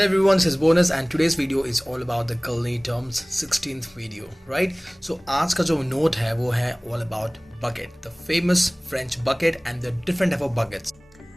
Hello everyone, this is Bonus and today's video is all about the Culinary Terms 16th video, right? So आज का जो note है वो है all about bucket, the famous French bucket and the different type of buckets.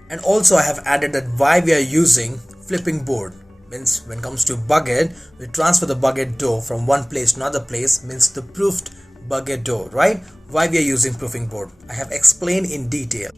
And also I have added that why we are using flipping board. Means when it comes to bucket, we transfer the bucket dough from one place to another place, means the proofed bucket dough, right? Why we are using proofing board, I have explained in detail.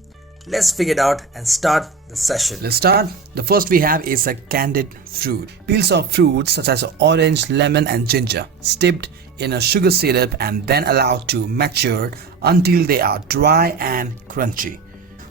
Let's figure it out and start the session. Let's start. The first we have is a Candid Fruit. Peels of fruits such as orange, lemon and ginger, steeped in a sugar syrup and then allowed to mature until they are dry and crunchy.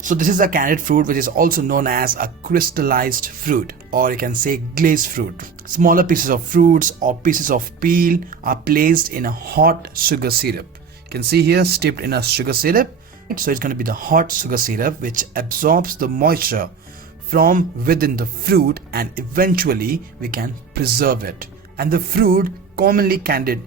So this is a Candid Fruit, which is also known as a crystallized fruit, or you can say glazed fruit. Smaller pieces of fruits or pieces of peel are placed in a hot sugar syrup. You can see here, steeped in a sugar syrup. So it's going to be the hot sugar syrup which absorbs the moisture from within the fruit and eventually we can preserve it. And the fruit commonly candied,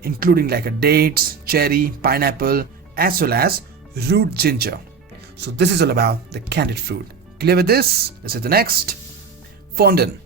including like a dates, cherry, pineapple, as well as root ginger. So this is all about the Candid Fruit. Clear with this? This is the next. Fondant,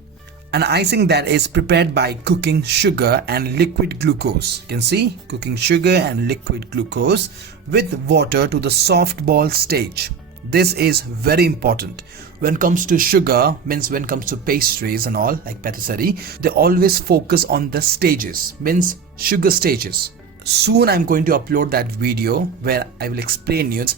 an icing that is prepared by cooking sugar and liquid glucose. You can see cooking sugar and liquid glucose with water to the soft ball stage. This is very important. When it comes to sugar, means when it comes to pastries and all like patisserie, they always focus on the stages, means sugar stages. Soon I'm going to upload that video where I will explain you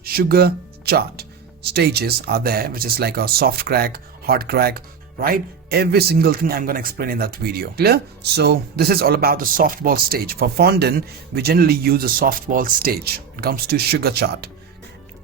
sugar chart. Stages are there, which is like a soft crack, hard crack, right? Every single thing I'm going to explain in that video. Clear? So this is all about the softball stage. For fondant, we generally use a softball stage when it comes to sugar chart,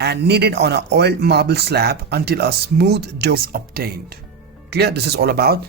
and knead it on an oiled marble slab until a smooth dough is obtained. Clear? This is all about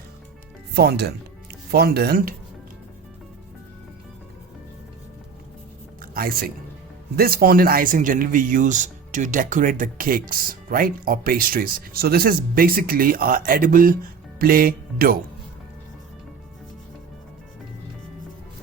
fondant. Fondant icing. This fondant icing generally we use to decorate the cakes, right, or pastries. So this is basically a edible play dough.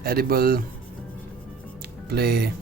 Edible play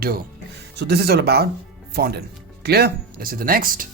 dough. So this is all about fondant. Clear? Let's see the next.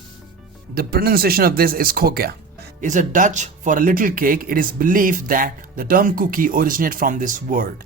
The pronunciation of this is Koekje. It's a Dutch for a little cake. It is believed that the term cookie originates from this word.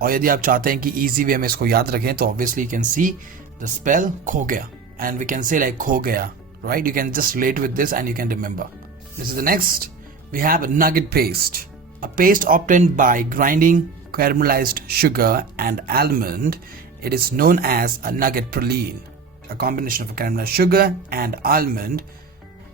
और यदि आप चाहते हैं कि easy way में इसको याद रखें तो obviously you can see the spell Koekje and we can say like खो गया, right? You can just relate with this and you can remember. This is the next. We have a Nugget Paste, a paste obtained by grinding caramelized sugar and almond. It is known as a nugget praline, a combination of caramelized sugar and almond,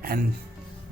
and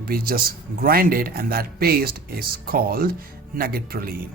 we just grind it and that paste is called nugget praline.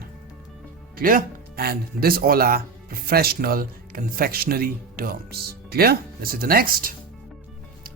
Clear? And this all are professional confectionery terms. Clear? This is the next.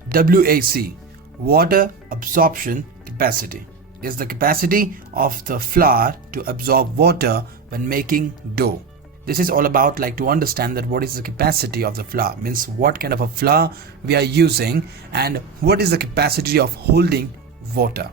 WAC, water absorption capacity, is the capacity of the flour to absorb water when making dough. This is all about like to understand that what is the capacity of the flour, means what kind of a flour we are using and what is the capacity of holding water,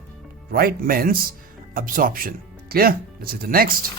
right? Means absorption. Clear? This is the next.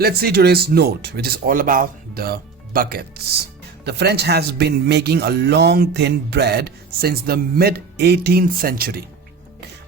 Let's see today's note, which is all about the buckets. The French has been making a long thin bread since the mid 18th century.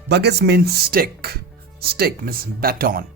Buckets mean stick. Stick means baton,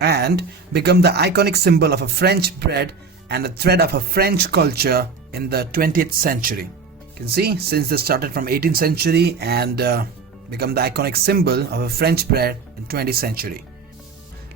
and become the iconic symbol of a French bread and a thread of a French culture in the 20th century. You can see since they started from 18th century and become the iconic symbol of a French bread in 20th century.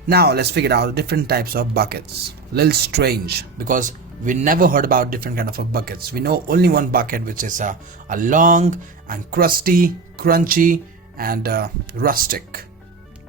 Now let's figure out different types of buckets. Little strange because we never heard about different kind of buckets. We know only one bucket, which is a long and crusty, crunchy and rustic.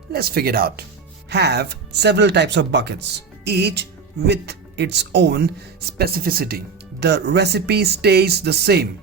Let's figure it out. Have several types of buckets, each with its own specificity. The recipe stays the same.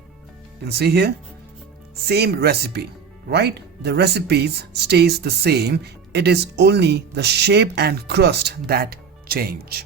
You can see here, same recipe, right? The recipes stays the same. It is only the shape and crust that change.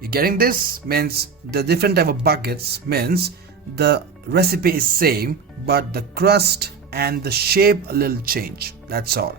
You getting this? Means the different type of buckets means the recipe is same but the crust and the shape a little change. That's all.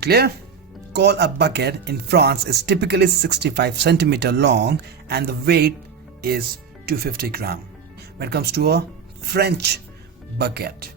Clear? Call a bucket in France is typically 65 centimeter long and the weight is 250 gram. When it comes to a French baguette.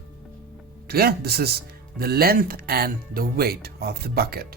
Clear? This is the length and the weight of the bucket.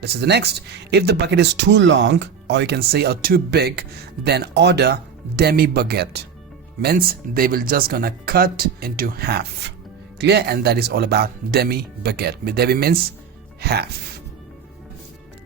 This is the next. If the bucket is too long, or you can say too big, then order Demi Baguette. Means they will just gonna cut into half. Clear? And that is all about Demi Baguette. Demi means half.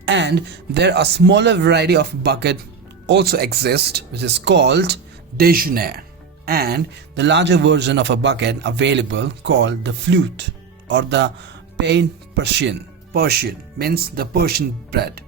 And there are smaller variety of bucket also exist, which is called déjeuner. And the larger version of a bucket available called the flute or the pain Persian. Persian means the Persian bread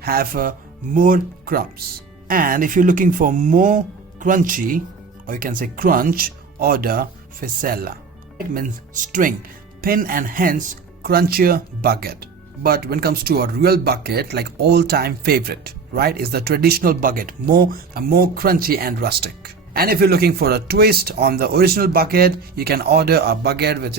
have more crumbs. And if you're looking for more crunchy, or you can say crunch, order ficella. It means string, thin and hence crunchier bucket. But when it comes to a real bucket, like all-time favorite, right, is the traditional bucket, more crunchy and rustic. And if you're looking for a twist on the original bucket, you can order a bucket which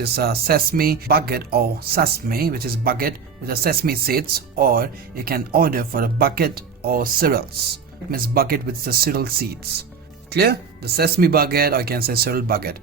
is a sesame bucket, or sesame, which is bucket with a sesame seeds, or you can order for a bucket or cereals. It means bucket with the cereal seeds. Clear? The sesame bucket, or you can say cereal bucket.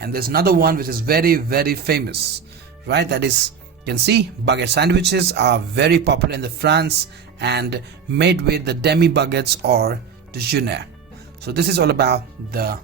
And there's another one which is very famous, right? That is, you can see baguette sandwiches are very popular in the France and made with the demi baguettes or déjeuner. So this is all about the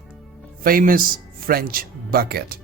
famous French bucket.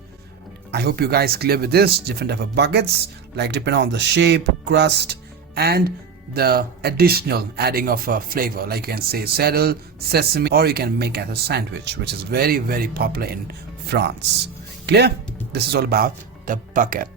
I hope you guys clear with this. Different type of buckets, like depending on the shape, crust, and the additional adding of a flavor, like you can say cereal, sesame, or you can make as a sandwich, which is very popular in France. Clear? This is all about the bucket.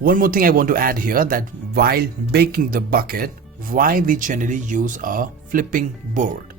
One more thing I want to add here, that while baking the bucket, why we generally use a flipping board.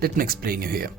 Let me explain you here.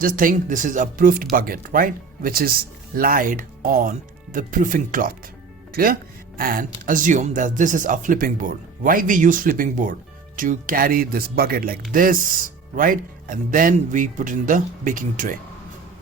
Just think this is a proofed bucket, right, which is laid on the proofing cloth. Clear? And assume that this is a flipping board. Why we use flipping board? To carry this bucket like this, right, and then we put in the baking tray.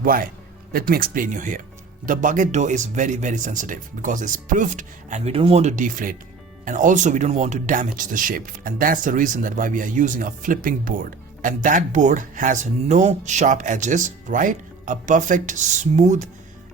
Why? Let me explain you here. The bucket dough is very sensitive because it's proofed, and we don't want to deflate, and also we don't want to damage the shape, and that's the reason that why we are using a flipping board. And that board has no sharp edges, right, a perfect smooth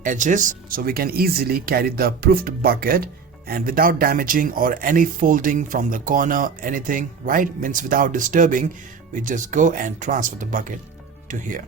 edges, so we can easily carry the proofed bucket and without damaging or any folding from the corner, anything, right, means without disturbing, we just go and transfer the bucket to here,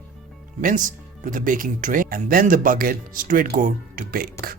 means to the baking tray, and then the bucket straight go to bake.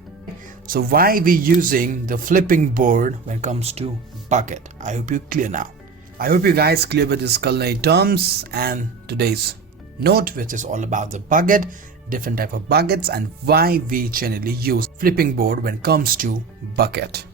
So why we using the flipping board when it comes to bucket? I hope you clear now. I hope you guys clear with this culinary terms and today's note, which is all about the bucket, different type of buckets, and why we generally use flipping board when it comes to bucket.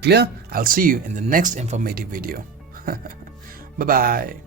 Clear? I'll see you in the next informative video. Bye bye.